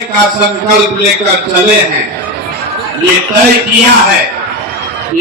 का संकल्प लेकर चले हैं, ये तय किया है।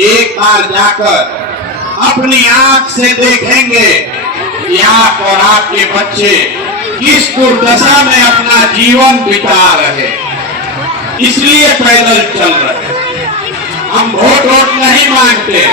एक बार जाकर अपनी आंख से देखेंगे कि आप और आपके बच्चे किस दुर्दशा में अपना जीवन बिता रहे, इसलिए पैदल चल रहे। हम वोट नहीं मांगते,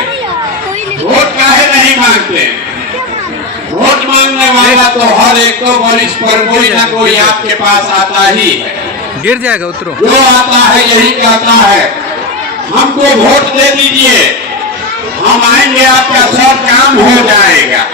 वोट काहे नहीं मांगते? वोट मांगने वाला तो हर एक तो वरिष्ठ पर कोई ना कोई आपके पास आता ही है। गिर जाएगा, उतरो। जो आता है यही कहता है हमको वोट दे दीजिए, हम आएंगे, आपका सब काम हो जाएगा।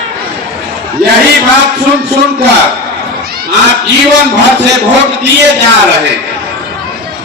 यही बात सुन सुनकर आप जीवन भर से वोट दिए जा रहे हैं।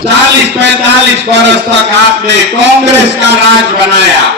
40-45 वर्ष तक आपने कांग्रेस का राज बनाया,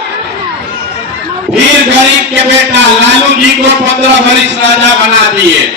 फिर गरीब के बेटा लालू जी को 15 वर्ष राजा बना दिए।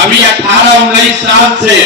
अभी 18-19 साल से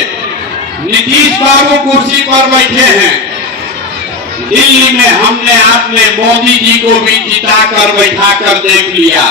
नीतीश बाबू कुर्सी पर बैठे हैं। दिल्ली में हमने आपने मोदी जी को भी जिताकर बैठाकर देख लिया।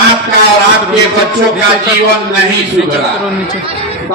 आपका और आपके बच्चों का जीवन नहीं सुधरा।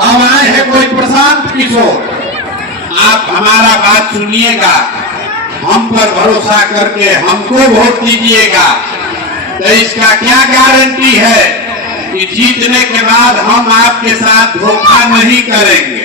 अब आए हैं कोई प्रशांत किशोर, आप हमारा बात सुनिएगा, हम पर भरोसा करके हमको वोट दीजिएगा। तो इसका क्या गारंटी है कि जीतने के बाद हम आपके साथ धोखा नहीं करेंगे?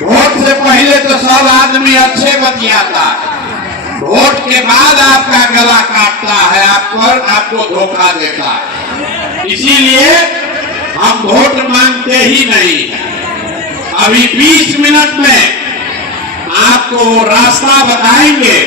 वोट से पहले तो सब आदमी अच्छे बतियाता है, वोट के बाद आपका गला काटता है, आपको धोखा देता है। इसीलिए हम वोट मांगते ही नहीं है। अभी 20 मिनट में आपको रास्ता बताएंगे।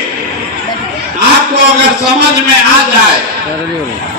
आपको अगर समझ में आ जाए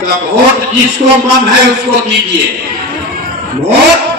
तब वोट जिसको मन है उसको दीजिए, वोट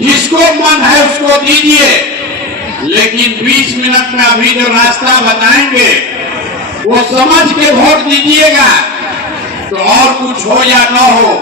जिसको मन है उसको दीजिए। लेकिन 20 मिनट में अभी जो रास्ता बताएंगे वो समझ के वोट दीजिएगा। तो और कुछ हो या न हो,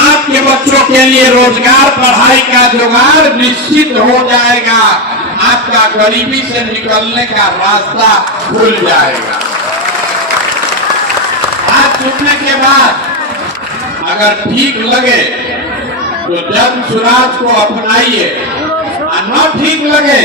आपके बच्चों के लिए रोजगार, पढ़ाई का जुगाड़ निश्चित हो जाएगा। आपका गरीबी से निकलने का रास्ता खुल जाएगा। आज सुनने के बाद अगर ठीक लगे तो जन सुराज को अपनाइए, और न ठीक लगे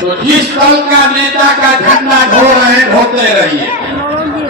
तो जिस दल का नेता का झंडा ढो रहे ढोते रहिए।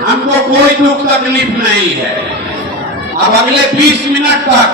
हमको कोई दुख तकलीफ नहीं है। अब अगले 20 मिनट तक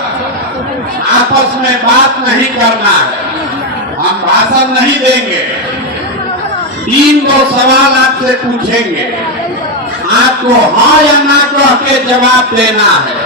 आपस में बात नहीं करना है, हम भाषण नहीं देंगे। 3-2 सवाल आपसे पूछेंगे, आपको हाँ या ना कह के जवाब देना है।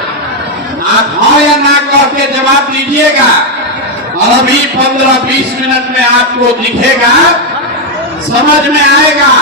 आप हाँ या ना कह के जवाब दीजिएगा और अभी 15-20 मिनट में आपको दिखेगा, समझ में आएगा,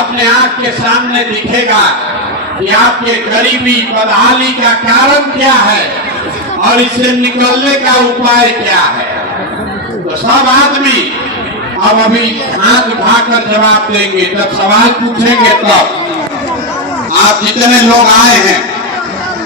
अपने आंख के सामने दिखेगा कि आपके गरीबी बदहाली का कारण क्या है और इससे निकलने का उपाय क्या है। तो सब आदमी अब अभी हाथ उठाकर जवाब देंगे, जब सवाल पूछेंगे तब। आप जितने लोग आए हैं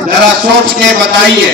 जरा सोच के बताइए,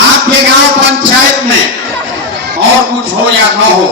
आपके गांव पंचायत में और कुछ हो या न हो,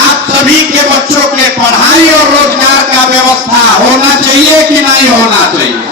आप सभी के बच्चों के पढ़ाई और रोजगार का व्यवस्था होना चाहिए कि नहीं होना चाहिए?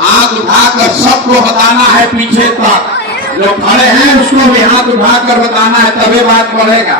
हाथ उठाकर सबको बताना है, पीछे तक जो खड़े हैं उसको भी हाथ उठाकर बताना है, तभी बात बढ़ेगा।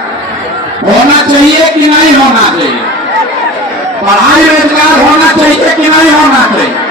होना चाहिए कि नहीं होना चाहिए? पढ़ाई रोजगार होना चाहिए कि नहीं होना चाहिए?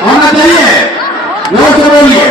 होना चाहिए, जोर से बोलिए,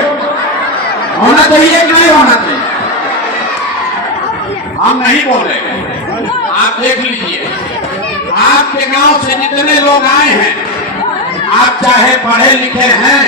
होना चाहिए कि नहीं होना चाहिए? हम नहीं बोले, आप देख लीजिए। आपके गांव से जितने लोग आए हैं, आप चाहे पढ़े लिखे हैं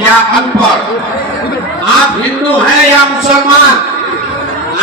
या अनपढ़, आप हिंदू हैं या मुसलमान,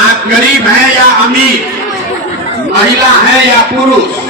आप गरीब हैं या अमीर, महिला है या पुरुष,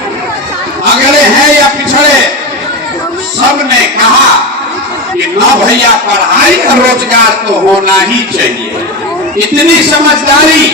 अगड़े हैं या पिछड़े, सबने कहा कि न भैया पढ़ाई और रोजगार तो होना ही चाहिए। इतनी समझदारी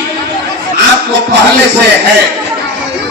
आपको पहले से है,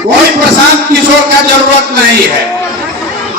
कोई प्रशांत किशोर का जरूरत नहीं है।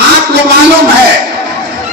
आपको मालूम है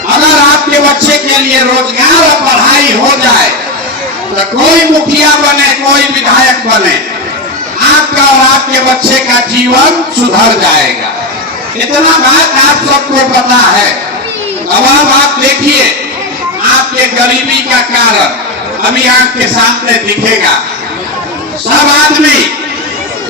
अगर आपके बच्चे के लिए रोजगार और पढ़ाई हो जाए तो कोई मुखिया बने, कोई विधायक बने, आपका और आपके बच्चे का जीवन सुधर जाएगा। इतना बात आप सबको पता है। अब आप देखिए, आपके गरीबी का कारण अभी आंख के सामने दिखेगा।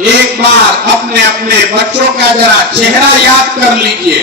एक बार अपने अपने बच्चों का जरा चेहरा याद कर लीजिए।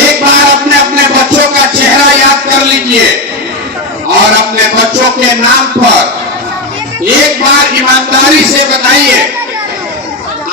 एक बार अपने अपने बच्चों का चेहरा याद कर लीजिए और अपने बच्चों के नाम पर एक बार ईमानदारी से बताइए,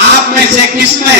आप में से किसने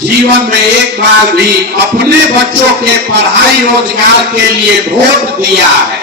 जीवन में एक बार भी अपने बच्चों के पढ़ाई रोजगार के लिए वोट दिया है?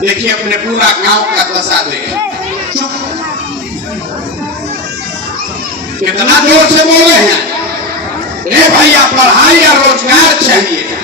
देखिए अपने पूरा गांव का दशा देखिए, चुप। कितना जोर से बोले हैं, ए भैया पढ़ाई या रोजगार चाहिए।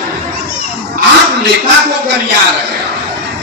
आप नेता को गरिया रहे,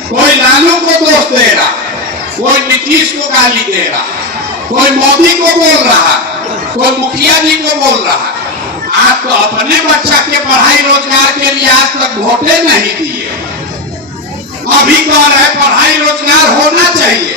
कोई लालू को दोष दे रहा, कोई नीतीश को गाली दे रहा, कोई मोदी को बोल रहा, कोई मुखिया जी को बोल रहा। आप तो अपने बच्चा के पढ़ाई रोजगार के लिए आज तक वोटे नहीं दिए। अभी कह रहे पढ़ाई रोजगार होना चाहिए,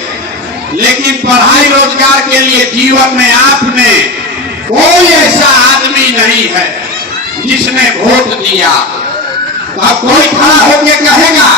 लेकिन पढ़ाई रोजगार के लिए जीवन में आपने कोई ऐसा आदमी नहीं है जिसने वोट दिया। तो अब कोई खड़ा होकर कहेगा,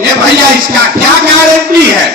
ये भैया इसका क्या गारंटी है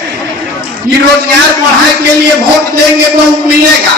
कि रोजगार पढ़ाई के लिए वोट देंगे तो मिलेगा?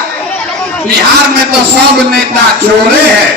बिहार में तो सब नेता चोरे हैं,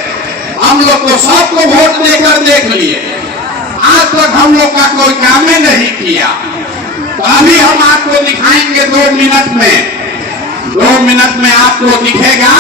हम लोग तो सबको वोट देकर देख लिए, आज तक हम लोग का कोई काम ही नहीं किया। तो अभी हम आपको दिखाएंगे 2 मिनट में, 2 मिनट में आपको दिखेगा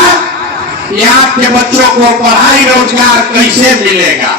कि आपके बच्चों को पढ़ाई रोजगार कैसे मिलेगा।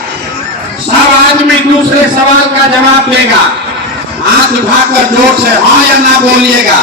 सब आदमी दूसरे सवाल का जवाब देगा, हाथ उठाकर जोर से हाँ या ना बोलिएगा।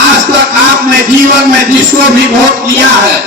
आज तक आपने जीवन में जिसको भी वोट दिया है,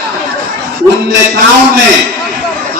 उन नेताओं ने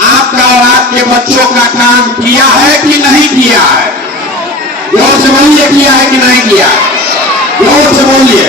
आपका और आपके बच्चों का काम किया है कि नहीं किया है? जोर से बोलिए, किया है कि नहीं किया? जोर से बोलिए।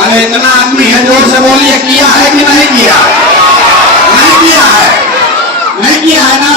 अरे इतना आदमी है, जोर से बोलिए, किया है कि नहीं किया? नहीं किया है, नहीं किया है ना?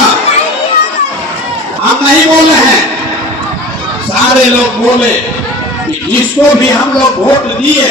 हम नहीं बोले हैं, सारे लोग बोले कि जिसको भी हम लोग वोट दिए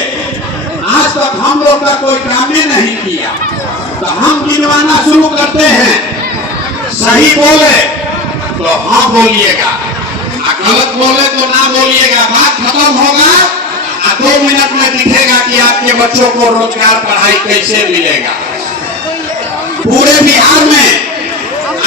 आज तक हम लोग का कोई काम ही नहीं किया। तो हम गिनवाना शुरू करते हैं, सही बोले तो हाँ बोलिएगा, गलत बोले तो ना बोलिएगा। बात खत्म होगा और 2 मिनट में दिखेगा कि आपके बच्चों को रोजगार पढ़ाई कैसे मिलेगा। पूरे बिहार में,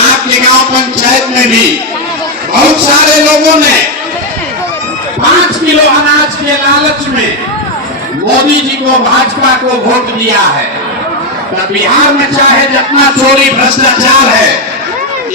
आपके गांव पंचायत में भी बहुत सारे लोगों ने 5 किलो अनाज के लालच में मोदी जी को, भाजपा को वोट दिया है। तो बिहार में चाहे जितना चोरी भ्रष्टाचार है,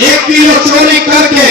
1 किलो चोरी करके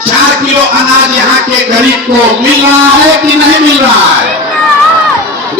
4 किलो अनाज यहाँ के गरीब को मिल रहा है कि नहीं मिल रहा है?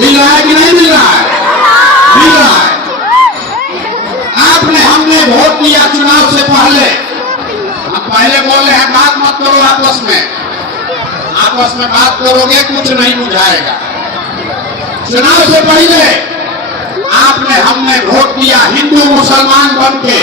मिल रहा है कि नहीं मिल रहा है? मिल रहा है। आपने, हमने वोट दिया चुनाव से पहले, हम पहले बोले हैं बात मत करो आपस में, आपस में बात करोगे कुछ नहीं बुझाएगा। चुनाव से पहले आपने, हमने वोट दिया हिंदू मुसलमान बन के।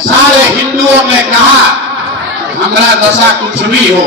सारे हिंदुओं ने कहा हमारा दशा कुछ भी हो,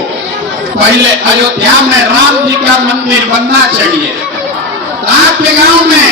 पहले अयोध्या में राम जी का मंदिर बनना चाहिए। तो आपके गांव में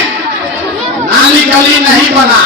नाली गली नहीं बना,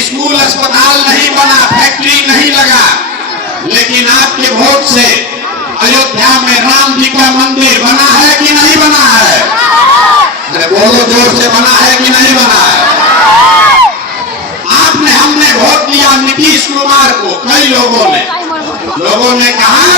स्कूल अस्पताल नहीं बना, फैक्ट्री नहीं लगा, लेकिन आपके वोट से अयोध्या में राम जी का मंदिर बना है कि नहीं बना है? अरे बोलो जोर से, बना है कि नहीं बना है? आपने, हमने वोट दिया नीतीश कुमार को। कई लोगों ने कहा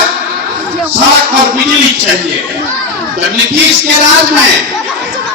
सड़क और बिजली चाहिए। तो नीतीश के राज में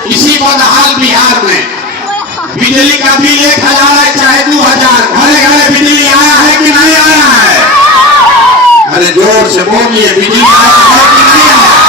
इसी बदहाल बिहार में बिजली का बिल 1000 है चाहे 2000, घरे घरे बिजली आया है कि नहीं आया है? अरे जोर से बोलिए, बिजली आया है कि नहीं आया?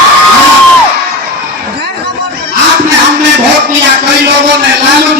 आपने, हमने वोट दिया, कई लोगों ने लालू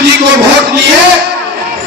जी को वोट दिए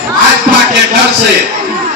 भाजपा के डर से।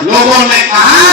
लोगों ने कहा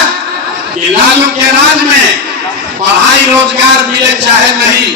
कि लालू के राज में पढ़ाई रोजगार मिले चाहे नहीं,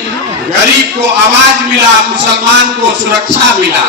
गरीब को आवाज मिला, मुसलमान को सुरक्षा मिला।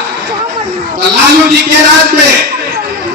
तो लालू जी के राज में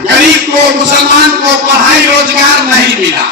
गरीब को, मुसलमान को पढ़ाई रोजगार नहीं मिला,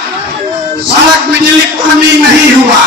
सड़क बिजली पानी नहीं हुआ,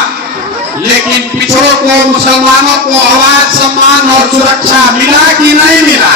लेकिन पिछड़ों को, मुसलमानों को आवाज, सम्मान और सुरक्षा मिला कि नहीं मिला?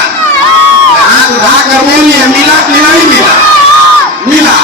हाथ उठाकर बोलिए, मिला कि नहीं मिला? मिला।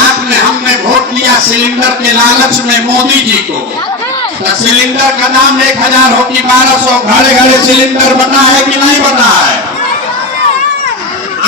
आपने, हमने वोट दिया सिलेंडर के लालच में मोदी जी को। तो सिलेंडर का दाम 1000 हो कि 1200, घरे घरे सिलेंडर बना है कि नहीं बना है?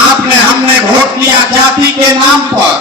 आपने हमने वोट दिया जाति के नाम पर,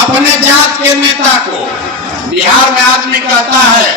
अपने जात के नेता को। बिहार में आदमी कहता है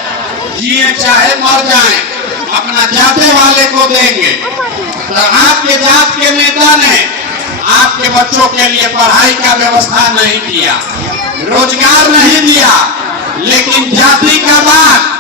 जिए चाहे मर जाएं, अपना जाते वाले को देंगे। तो आपके जात के नेता ने आपके बच्चों के लिए पढ़ाई का व्यवस्था नहीं किया, रोजगार नहीं दिया, लेकिन जाति का बात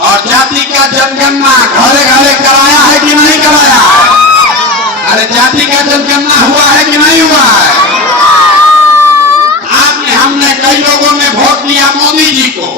और जाति का जनगणना घरे घरे कराया है कि नहीं कराया है? अरे जाति का जनगणना हुआ है कि नहीं हुआ है? आपने हमने कई लोगों ने वोट दिया मोदी जी को।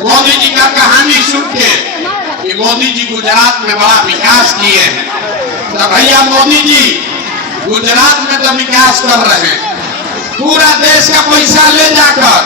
मोदी जी का कहानी सुन के कि मोदी जी गुजरात में बड़ा विकास किए हैं। तो भैया मोदी जी गुजरात में तो विकास कर रहे हैं, पूरा देश का पैसा ले जाकर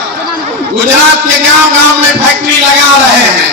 गुजरात के गांव गांव में फैक्ट्री लगा रहे हैं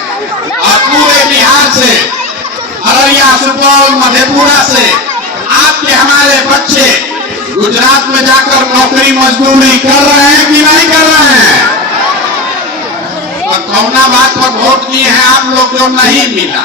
और पूरे बिहार से, अररिया, सुपौल, मधेपुरा से आपके हमारे बच्चे गुजरात में जाकर नौकरी मजदूरी कर रहे हैं कि नहीं कर रहे हैं? और कौना बात पर वोट दिए हैं आप लोग जो नहीं मिला?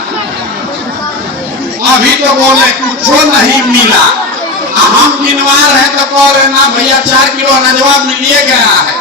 अभी तो बोले कुछ नहीं मिला, हम गिनवा रहे तो कह रहे ना भैया 4 किलो अनाजवा मिलिए गया है,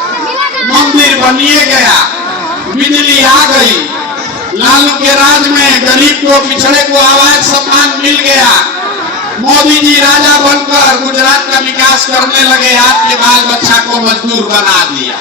मंदिर बनिए गया, बिजली आ गई, लालू के राज में गरीब को, पिछड़े को आवाज सम्मान मिल गया, मोदी जी राजा बनकर गुजरात का विकास करने लगे, आपके बाल बच्चा को मजदूर बना दिया।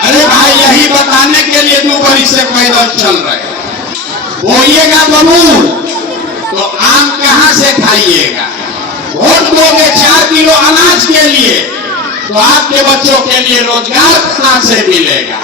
अरे भाई यही बताने के लिए 2 बरस से पैदल चल रहे। बोइएगा बबूल तो आम कहाँ से खाइएगा? वोट दोगे 4 किलो अनाज के लिए तो आपके बच्चों के लिए रोजगार कहाँ से मिलेगा?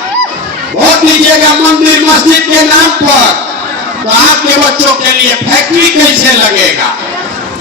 वोट दीजिएगा मंदिर मस्जिद के नाम पर तो आपके बच्चों के लिए फैक्ट्री कैसे लगेगा?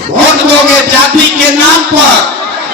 वोट दोगे जाति के नाम पर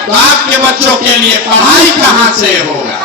तो आपके बच्चों के लिए पढ़ाई कहाँ से होगा?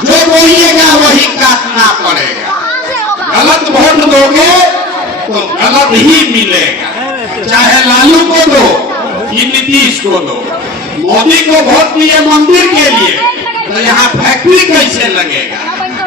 जो बोइएगा वही काटना पड़ेगा। गलत वोट दोगे तो गलत ही मिलेगा, चाहे लालू को दो कि नीतीश को दो। मोदी को वोट दिए मंदिर के लिए तो यहाँ फैक्ट्री कैसे लगेगा?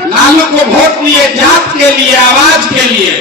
लालू को वोट दिए जात के लिए, आवाज के लिए,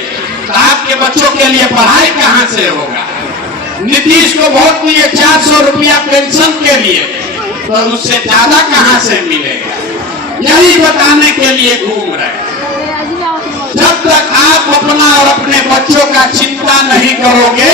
तो आपके बच्चों के लिए पढ़ाई कहाँ से होगा? नीतीश को वोट दिए 400 रुपया पेंशन के लिए तो उससे ज्यादा कहाँ से मिलेगा? यही बताने के लिए घूम रहे। जब तक आप अपना और अपने बच्चों का चिंता नहीं करोगे,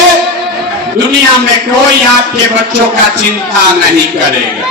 दुनिया में कोई आपके बच्चों का चिंता नहीं करेगा।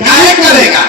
काहे करेगा?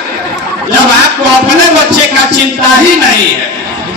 जब आपको अपने बच्चे का चिंता ही नहीं है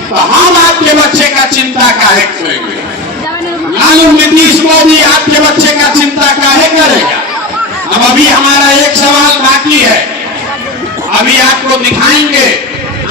तो हम आपके बच्चे का चिंता काहे करेंगे? लालू, नीतीश मोदी आपके बच्चे का चिंता काहे करेगा? अब अभी हमारा एक सवाल बाकी है, अभी आपको दिखाएंगे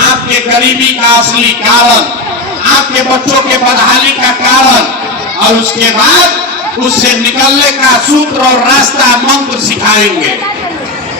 आपके गरीबी का असली कारण, आपके बच्चों के बदहाली का कारण, और उसके बाद उससे निकलने का सूत्र और रास्ता, मंत्र सिखाएंगे।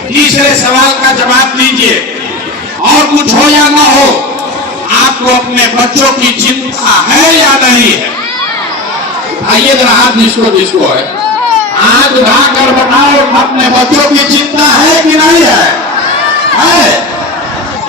तीसरे सवाल का जवाब दीजिए, और कुछ हो या ना हो, आपको अपने बच्चों की चिंता है या नहीं है? आइए जरा हाथ जिसको है, हाथ उठाकर बताओ अपने बच्चों की चिंता है कि नहीं है?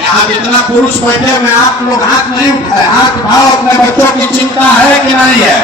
यहाँ जितना पुरुष बैठे हैं आप लोग हाथ नहीं उठाए, हाथ उठाओ, अपने बच्चों की चिंता है कि नहीं है?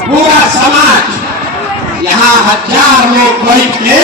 पूरा समाज यहाँ 1000 लोग बैठ के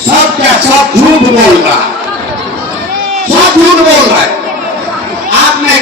सबका सब झूठ बोल रहा, सब झूठ बोल रहे। आपने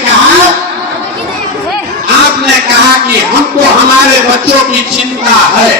कहा कि हमको हमारे बच्चों की चिंता है,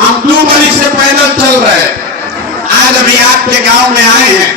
हम 2 बरस से पैदल चल रहे। आज अभी आपके गांव में आए हैं,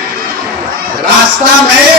रास्ता में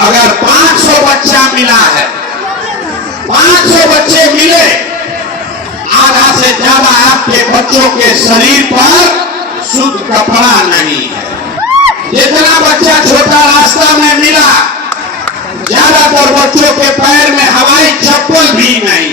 अगर 500 बच्चा मिला है, 500 बच्चे मिले, आधा से ज्यादा आपके बच्चों के शरीर पर शुद्ध कपड़ा नहीं है। जितना बच्चा छोटा रास्ता में मिला, ज्यादातर बच्चों के पैर में हवाई चप्पल भी नहीं।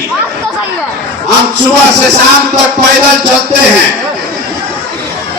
हम सुबह से शाम तक पैदल चलते हैं,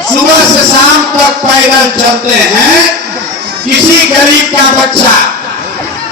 सुबह से शाम तक पैदल चलते हैं। किसी गरीब का बच्चा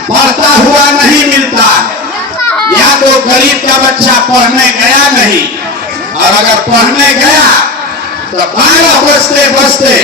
पढ़ता हुआ नहीं मिलता है, या तो गरीब का बच्चा पढ़ने गया नहीं, और अगर पढ़ने गया तो 12 बजते बजते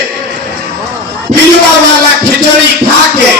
उठा के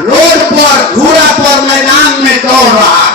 रोड पर घोड़ा पर मैदान में दौड़ रहा है।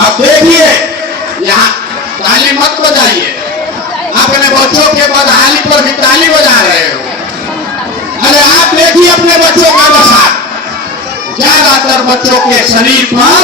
अब देखिए, यहाँ ताली मत बजाइए, अपने बच्चों के बदहाली पर भी ताली बजा रहे हो। अरे आप देखिए अपने बच्चों का दशा, ज्यादातर बच्चों के शरीर पर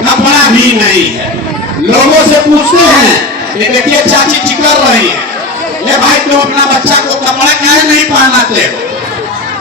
कपड़ा भी नहीं है। लोगों से पूछते हैं, ये देखिए चाची जी कर रही है, ये भाई तुम अपना बच्चा को कपड़ा काहे नहीं पहनाते हो,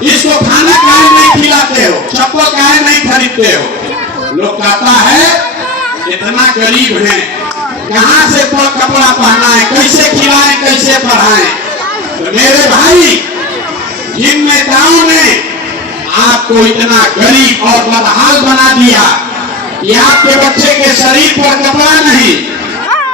इसको खाना काहे नहीं खिलाते हो, चप्पल काहे नहीं खरीदते हो। लोग कहता है इतना गरीब है, कहां से कपड़ा पहनाए, कैसे खिलाएं, कैसे पढ़ाएं। तो मेरे भाई, जिन नेताओं ने आपको इतना गरीब और बदहाल बना दिया कि आपके बच्चे के शरीर पर कपड़ा नहीं,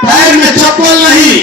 पैर में चप्पल नहीं,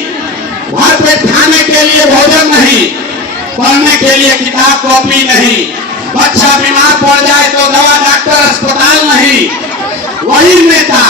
घर पे खाने के लिए भोजन नहीं, पढ़ने के लिए किताब कॉपी नहीं, बच्चा बीमार पड़ जाए तो दवा डॉक्टर अस्पताल नहीं, वही नेता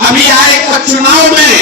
अभी आएगा चुनाव में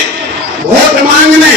वोट मांगने,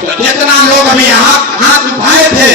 तो जितना लोग अभी हाथ उठाए थे,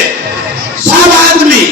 सब आदमी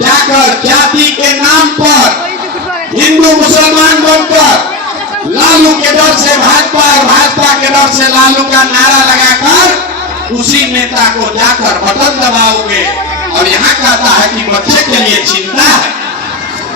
जाकर जाति के नाम पर हिंदू मुसलमान बनकर लालू के डर से भाजपा और भाजपा के डर से लालू का नारा लगाकर उसी नेता को जाकर बटन दबाओगे और यहाँ कहता है कि बच्चे के लिए चिंता है।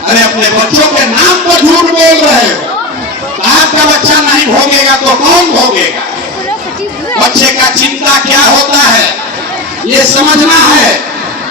अरे अपने बच्चों के नाम पर झूठ बोल रहे हो। आपका बच्चा नहीं भोगेगा तो कौन भोगेगा? बच्चे का चिंता क्या होता है ये समझना है।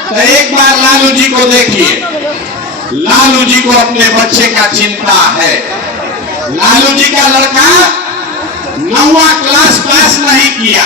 तो एक बार लालू जी को देखिए, लालू जी को अपने बच्चे का चिंता है। लालू जी का लड़का 9वां क्लास पास नहीं किया,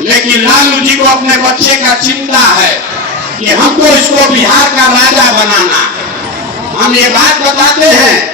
लेकिन लालू जी को अपने बच्चे का चिंता है कि हमको इसको बिहार का राजा बनाना। हम ये बात बताते हैं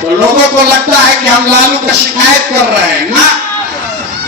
तो लोगों को लगता है कि हम लालू का शिकायत कर रहे हैं ना,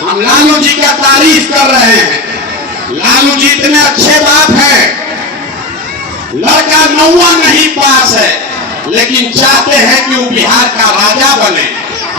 हम लालू जी का तारीफ कर रहे हैं। लालू जी इतने अच्छे बाप हैं, लड़का 9वां नहीं पास है लेकिन चाहते हैं कि वो बिहार का राजा बने।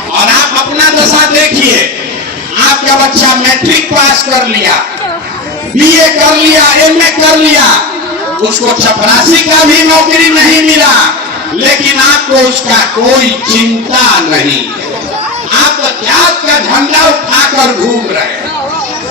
और आप अपना दशा देखिए, आपका बच्चा मैट्रिक पास कर लिया, बीए कर लिया, एमए कर लिया, उसको चपरासी का भी नौकरी नहीं मिला, लेकिन आपको उसका कोई चिंता नहीं। आप तो जात का झंडा उठाकर घूम रहे।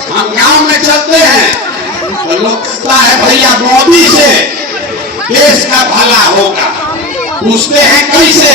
हम गांव में चलते हैं तो लोग कहता है भैया मोदी से देश का भला होगा। पूछते हैं कैसे,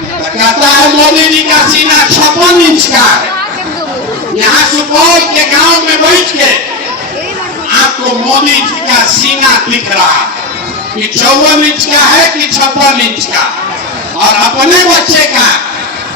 तो कहता है मोदी जी का सीना 56 इंच का है। यहाँ सुपौल के गांव में बैठ के आपको मोदी जी का सीना दिख रहा कि 54 इंच का है कि 56 इंच का, और अपने बच्चे का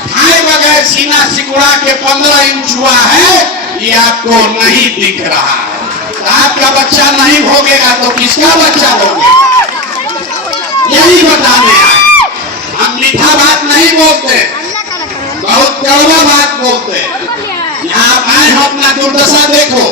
खाए बगैर सीना सिकुड़ा के 15 इंच हुआ है, ये आपको नहीं दिख रहा है। तो आपका बच्चा नहीं भोगेगा तो किसका बच्चा भोगेगा? यही बताने आए। हम मीठा बात नहीं बोलते, बहुत कड़वा बात बोलते। यहाँ आप आए हो, अपना दुर्दशा देखो।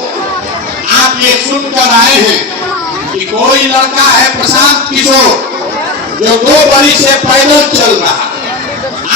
आप ये सुनकर आए हैं कि कोई लड़का है प्रशांत किशोर जो 2 बरस से पैदल चल रहा।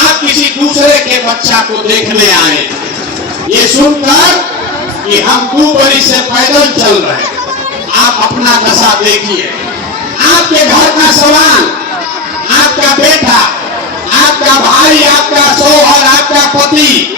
आप किसी दूसरे के बच्चा को देखने आए ये सुनकर कि हम 2 बरस से पैदल चल रहे। आप अपना दशा देखिए। आपके घर का सवाल, आपका बेटा, आपका भाई, आपका शौहर, आपका पति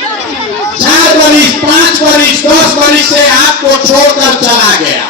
4 बरस, 5 बरस, 10 बरस से आपको छोड़कर चला गया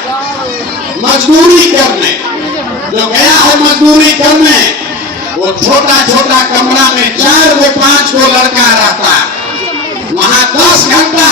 मजदूरी करने। जो गया है मजदूरी करने, वो छोटा छोटा कमरा में 4 को 5 को लड़का रहता, वहां 10 घंटा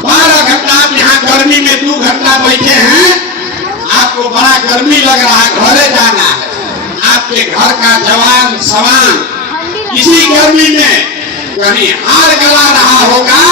12 घंटा। आप यहाँ गर्मी में 2 घंटा बैठे हैं, आपको बड़ा गर्मी लग रहा है, घरे जाना है। आपके घर का जवान सवान इसी गर्मी में कहीं हार गला रहा होगा,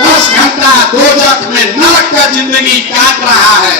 10 घंटा दोजख में नरक का जिंदगी काट रहा है,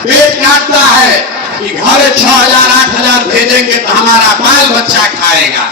पेट काटता है कि घरे 6000 8000 भेजेंगे तो हमारा बाल बच्चा खाएगा।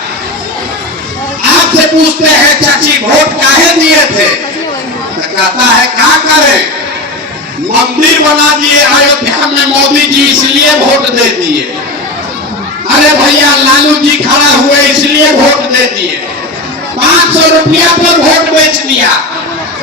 आपसे पूछते हैं चाची वोट काहे दिए थे, तो कहता है क्या करें, मंदिर बना दिए अयोध्या में मोदी जी इसलिए वोट दे दिए। अरे भैया लालू जी खड़ा हुए इसलिए वोट दे दिए। 500 रुपया पर वोट बेच दिया,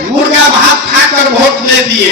मुर्गा भात खाकर वोट दे दिए।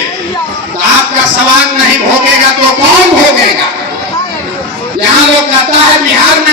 तो आपका सवाल नहीं भोगेगा तो कौन भोगेगा? यहाँ लोग कहता है बिहार में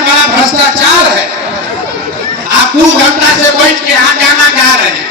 भ्रष्टाचार है। आप 2 घंटा से बैठ के यहाँ गाना गा रहे हैं।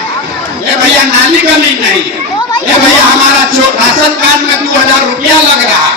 ये भैया नाली गली नहीं है। ये भैया हमारा राशन कार्ड में 2000 रुपया लग रहा,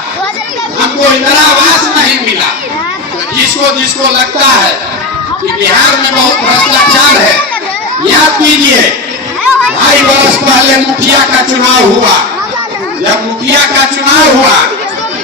हमको इंदिरा आवास नहीं मिला। तो जिसको जिसको लगता है कि बिहार में बहुत भ्रष्टाचार है, याद कीजिए 2.5 वर्ष पहले मुखिया का चुनाव हुआ। जब मुखिया का चुनाव हुआ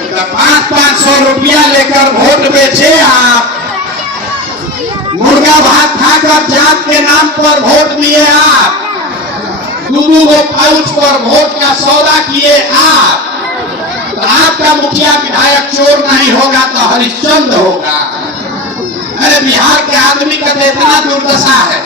तो 500 रुपया लेकर वोट बेचे आप। मुर्गा भात खाकर जात के नाम पर वोट दिए आप। 2 पाउच पर वोट का सौदा किए आप। तो आपका मुखिया विधायक चोर नहीं होगा तो हरिश्चंद्र होगा। अरे बिहार के आदमी का इतना दुर्दशा है,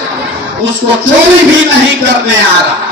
उसको चोरी भी नहीं करने आ रहा।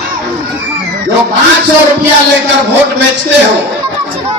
जो 500 रुपया लेकर वोट बेचते हो,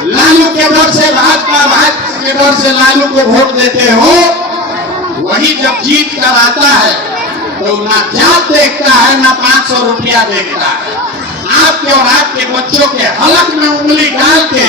लालू के डर से भाजपा के डर से लालू को वोट देते हो, वही जब जीत कर आता है तो ना जात देखता है ना 500 रुपया देखता है। आपके और आपके बच्चों के हलक में उंगली डाल के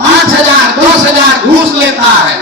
5000 10,000 घूस लेता है।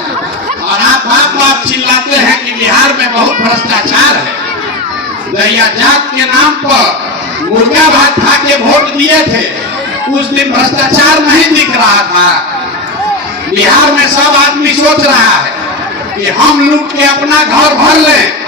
और आप बाप चिल्लाते हैं कि बिहार में बहुत भ्रष्टाचार है। दरिया जात के नाम पर मुर्गा भात खा के वोट दिए थे, उस दिन भ्रष्टाचार नहीं दिख रहा था। बिहार में सब आदमी सोच रहा है कि हम लूट के अपना घर भर लें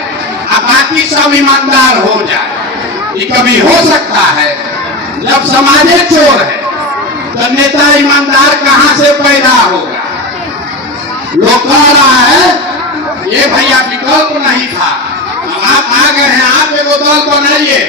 और बाकी सब ईमानदार हो जाए। ये कभी हो सकता है? जब समाज चोर है तो नेता ईमानदार कहां से पैदा होगा? लोग कह रहा है ये भैया विकल्प नहीं था, अब आप आ गए हैं, आप एगो दल बनाइए,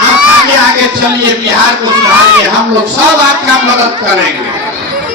आप आगे आगे चलिए, बिहार को सुधारिए, हम लोग सब आपका मदद करेंगे।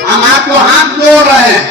हम आपको हाथ जोड़ रहे हैं,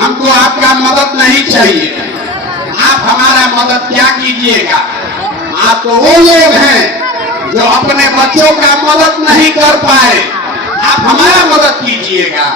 हमको आपका मदद नहीं चाहिए। आप हमारा मदद क्या कीजिएगा? आप तो वो लोग हैं जो अपने बच्चों का मदद नहीं कर पाए, आप हमारा मदद कीजिएगा।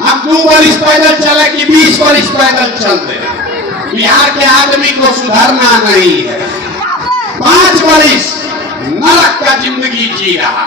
हम 2 वर्ष पैदल चले कि 20 वर्ष पैदल चलते, बिहार के आदमी को सुधरना नहीं है। 5 वर्ष नरक का जिंदगी जी रहा।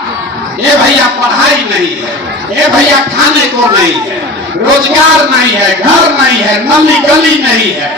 ये भैया पढ़ाई नहीं है, ये भैया खाने को नहीं है, रोजगार नहीं है, घर नहीं है, नली गली नहीं है।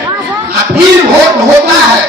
फिर वोट होता है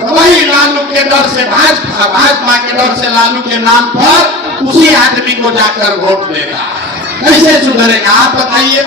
तो वही लालू के डर से भाजपा के डर से लालू के नाम पर उसी आदमी को जाकर वोट देता है। कैसे सुधरेगा आप बताइए?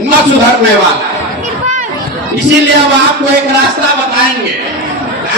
न सुधरने वाला। इसीलिए अब आपको एक रास्ता बताएंगे,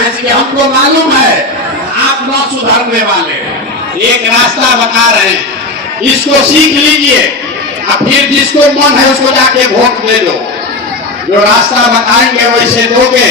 ऐसे हमको मालूम है आप न सुधरने वाले। एक रास्ता बता रहे हैं, इसको सीख लीजिए और फिर जिसको मन है उसको जाके वोट दे दो। जो रास्ता बताएंगे वैसे दोगे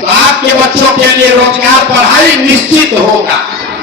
तो आपके बच्चों के लिए रोजगार पढ़ाई निश्चित होगा।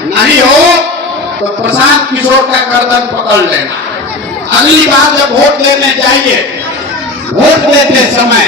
नहीं हो तो प्रशांत किशोर का गर्दन पकड़ लेना। अगली बार जब वोट देने जाइए, वोट देते समय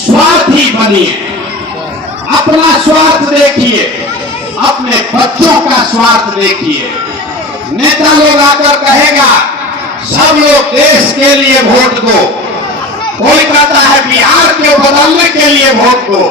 स्वार्थी बनिए, अपना स्वार्थ देखिए, अपने बच्चों का स्वार्थ देखिए। नेता लोग आकर कहेगा सब लोग देश के लिए वोट दो, कोई कहता है बिहार को बदलने के लिए वोट दो,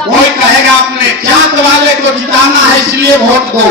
कोई कहेगा अपने जात वाले को जिताना है इसलिए वोट दो,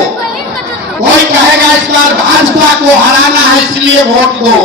कोई कहेगा इस बार भाजपा को हराना है इसलिए वोट दो,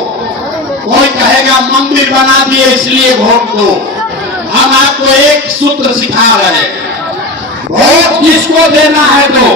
कोई कहेगा मंदिर बना दिए इसलिए वोट दो। हम आपको एक सूत्र सिखा रहे हैं, वोट जिसको देना है दो,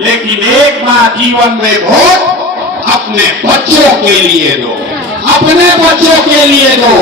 लेकिन एक बार जीवन में वोट अपने बच्चों के लिए दो, अपने बच्चों के लिए दो,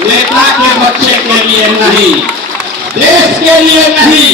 नेता के बच्चे के लिए नहीं, देश के लिए नहीं,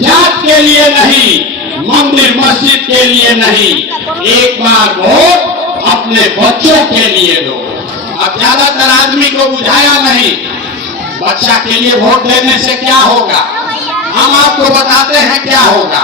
जात के लिए नहीं, मंदिर मस्जिद के लिए नहीं। एक बार वोट अपने बच्चों के लिए दो। अब ज्यादातर आदमी को बुझाया नहीं, बच्चा के लिए वोट देने से क्या होगा। हम आपको बताते हैं क्या होगा।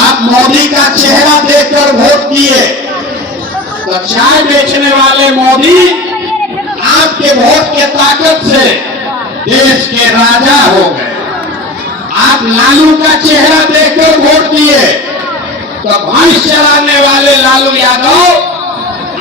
आप मोदी का चेहरा देखकर वोट दिए तो चाय बेचने वाले मोदी आपके वोट के ताकत से देश के राजा हो गए। आप लालू का चेहरा देखकर वोट दिए तो भैंस चराने वाले लालू यादव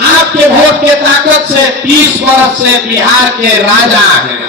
आपके वोट के ताकत से 30 वर्ष से बिहार के राजा हैं।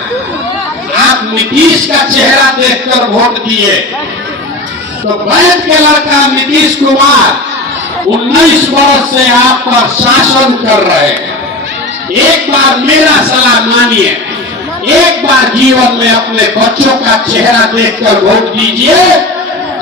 आप नीतीश का चेहरा देखकर वोट दिए तो बैंक के लड़का नीतीश कुमार 19 वर्ष से आप पर शासन कर रहे हैं। एक बार मेरा सलाह मानिए, एक बार बार जीवन में अपने बच्चों का चेहरा देखकर वोट दीजिए।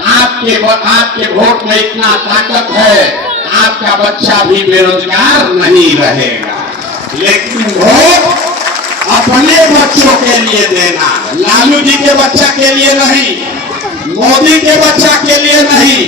आपके वोट में इतना ताकत है, आपका बच्चा भी बेरोजगार नहीं रहेगा। लेकिन वोट अपने बच्चों के लिए देना, लालू जी के बच्चा के लिए नहीं, मोदी के बच्चा के लिए नहीं,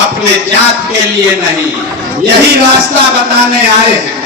अपने जात के लिए नहीं। यही रास्ता बताने आए हैं।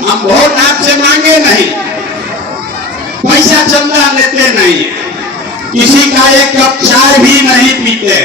हम वोट आपसे मांगे नहीं, पैसा चंदा लेते नहीं, किसी का एक कप चाय भी नहीं पीते,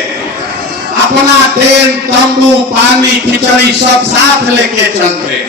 अपना तेल, तंबू, पानी, खिचड़ी सब साथ लेके चलते।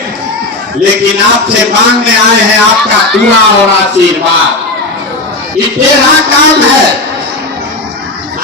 लेकिन आपसे मांगने आए हैं आपका दुआ और आशीर्वाद। ये तेरा काम है।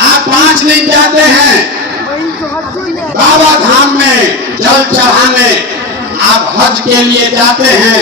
आप 5 दिन जाते हैं बाबा धाम में जल चढ़ाने, आप हज के लिए जाते हैं,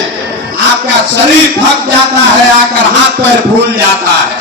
आपका शरीर थक जाता है, आकर हाथ पैर फूल जाता है।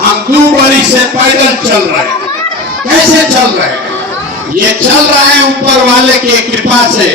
हम 2 बरस से पैदल चल रहे हैं। कैसे चल रहे हैं? ये चल रहे हैं ऊपर वाले की कृपा से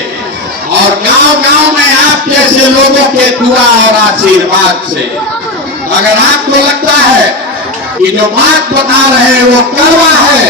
और गांव-गांव में आप जैसे लोगों के दुआ और आशीर्वाद से। अगर आपको लगता है कि जो बात बता रहे हैं वो कड़वा है,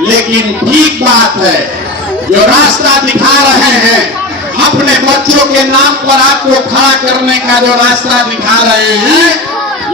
लेकिन ठीक बात है, जो रास्ता दिखा रहे हैं अपने बच्चों के नाम पर आपको खड़ा करने का जो रास्ता दिखा रहे हैं,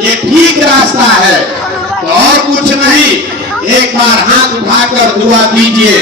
ये ठीक रास्ता है। तो और कुछ नहीं, एक बार हाथ उठाकर दुआ दीजिए,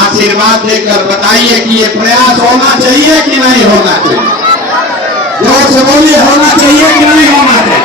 आशीर्वाद देकर बताइए कि ये प्रयास होना चाहिए कि नहीं होना चाहिए। जोर से बोलिए, होना चाहिए कि नहीं होना चाहिए?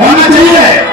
होना चाहिए।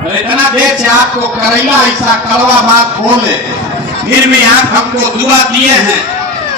तो इतना देर से आपको करेला ऐसा कड़वा बात बोले, फिर भी आप हमको दुआ दिए हैं,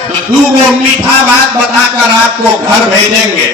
तो 2 मीठा बात बताकर आपको घर भेजेंगे।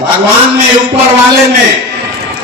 भगवान ने, ऊपर वाले ने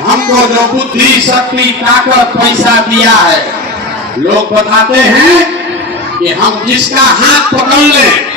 हमको जो बुद्धि, शक्ति, ताकत, पैसा दिया है, लोग बताते हैं कि हम जिसका हाथ पकड़ लें